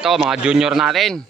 Ito, mga junior natin.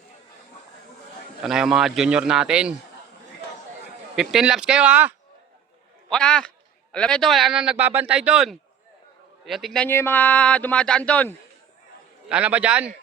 Ito na yung mga junior natin. 15 laps kayo ha. O ha. Alam mo ito, wala na nagbabantay doon. Yan, tignan nyo yung mga dumadaan doon. Wala na ba dyan?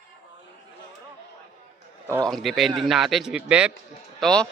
Ito, ang defending natin, si Bip Bip. Ito.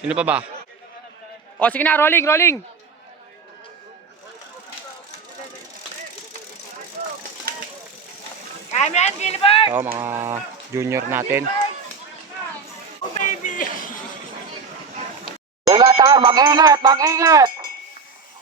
Sino pa ba? O, sige na, rolling, rolling. Kamen, Gilbert! Ito, mga junior natin. Oh, baby! Ingat ha, mag-ingat, mag-ingat.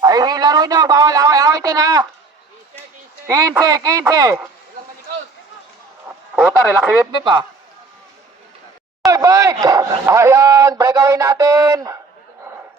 Ay, hilaro nyo, bawal away-away din ha. 15, 15. Puta, relax si Bip Bip ha. Bike! Ayan, breakaway natin.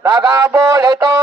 Nag-abol, ito.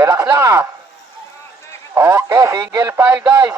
Relax lang ha. Okay, single file guys.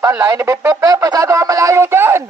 Lain ni Bip Bip, masyado ka malayo dyan.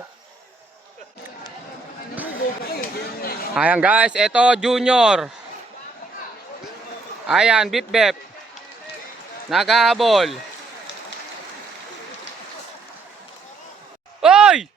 Ayan guys, ito junior. Ayan, Bip Bip. Naghahabol. Oy!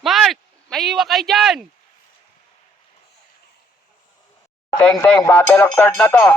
Mark! May iwa kayo dyan! Teng-teng, battle of third na to.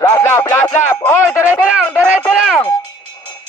Last lap, last lap! Oy, diretso lang, diretso lang!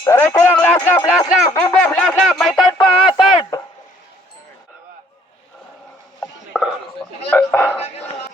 Diretso lang, last lap, last lap! Bip Bip, last lap! May third pa, third!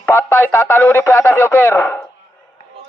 Patay, tataluni pa yata si Oper.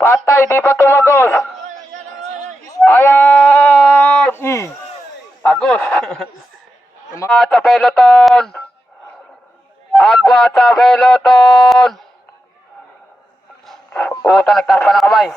Patay, di pa tumagos. Ayan! Agos. Agwat sa peloton. Agwat sa peloton. Puta, nagtaas pa ng kamay.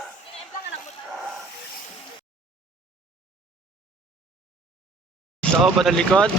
So, ba ng likod?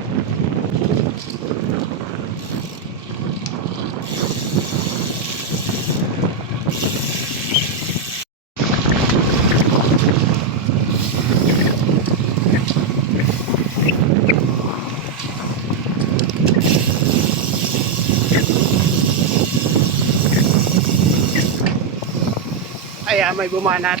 Ayan, may bumanat.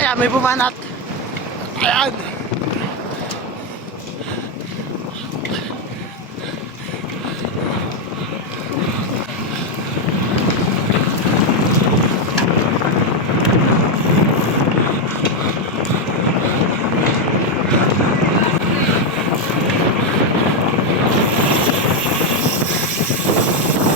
Ayan, may bumanat. Ayan.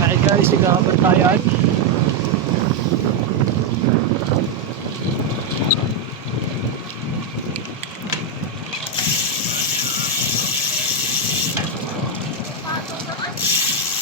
Ay guys, nagkakabantayan.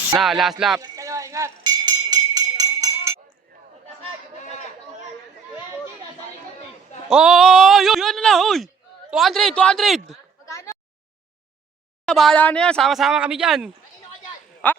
Na, last lap. Oh, yun na, uy. 200, 200. Bahala na yan, sama-sama kami diyan. Ah.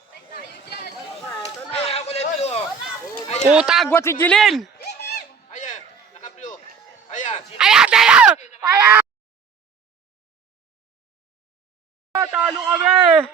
Puta, agwat si Jilin. Ayan, naka-blue. Ayan. Ayan, tayo! Ayan! Talo kami!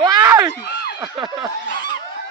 Hoy!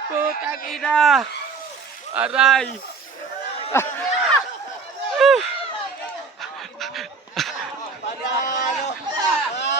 Putang ina! Aray!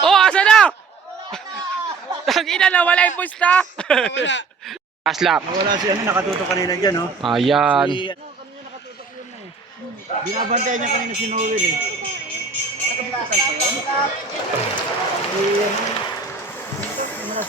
Oh, asa na? Tangina na, wala yung pusta! Last lap. Wala si ano, nakatutok kanina dyan, oh. Ayan. Si, ano, kanina nakatutok yun eh. Binabantayan niya kanina si Noel eh. Nakabitasan pa yun?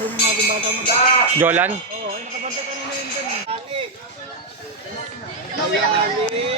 Sino yung mga bata mo? Jolan. Oo, ay nakabantay kanina yun dun.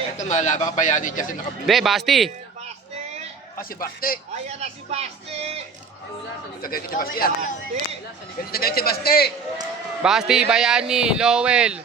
Ito malaba ka bayani dyan sa nakaplo. Hindi, Basti. Ah, si Basti. Ayan na si Basti. Tagay si Basti yan. Tagay si Basti. Basti, Bayani, Lowell.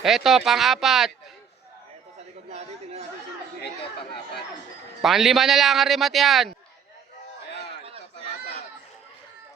Ito, pang-apat. Ito, pang-apat. Pang-lima na lang ang remat yan. Ayan, ito pang-apat.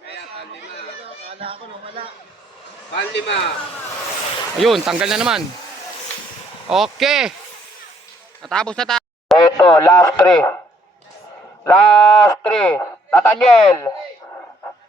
Ayan, pang-lima. Akala ko nung wala. Pang-lima. Ayun, tanggal na naman. Okay. Natapos na tayo. Ito, last three. Last three. Nathaniel.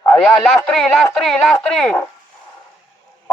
Ayan, last three, last three, last three.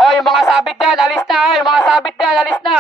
Oh, yung mga sabit dyan, alis na. Yung mga sabit dyan, alis na.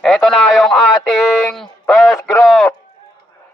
Ito na yung ating first group.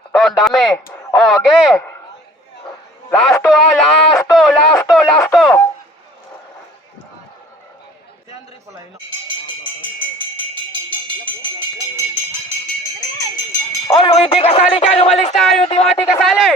Ito, ang dami. Okay. Last two, last two, last two, last two. Si Andre pala yun. Oh, yung hindi kasali dyan, umalis na. Yung hindi kasali.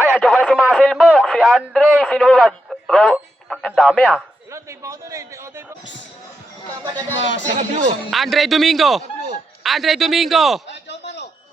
Ay, adyo ka na si Muscle Mook, si Andre, si Lula. Ang dami ah. Andre Domingo. Andre Domingo.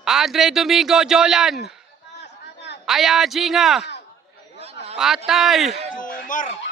Andre Domingo, Jolan. Ayan, Jinga. Patay.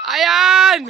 Ayan.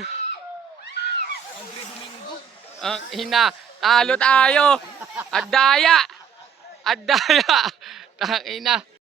Ang ina, talo tayo. At daya. Tang ina.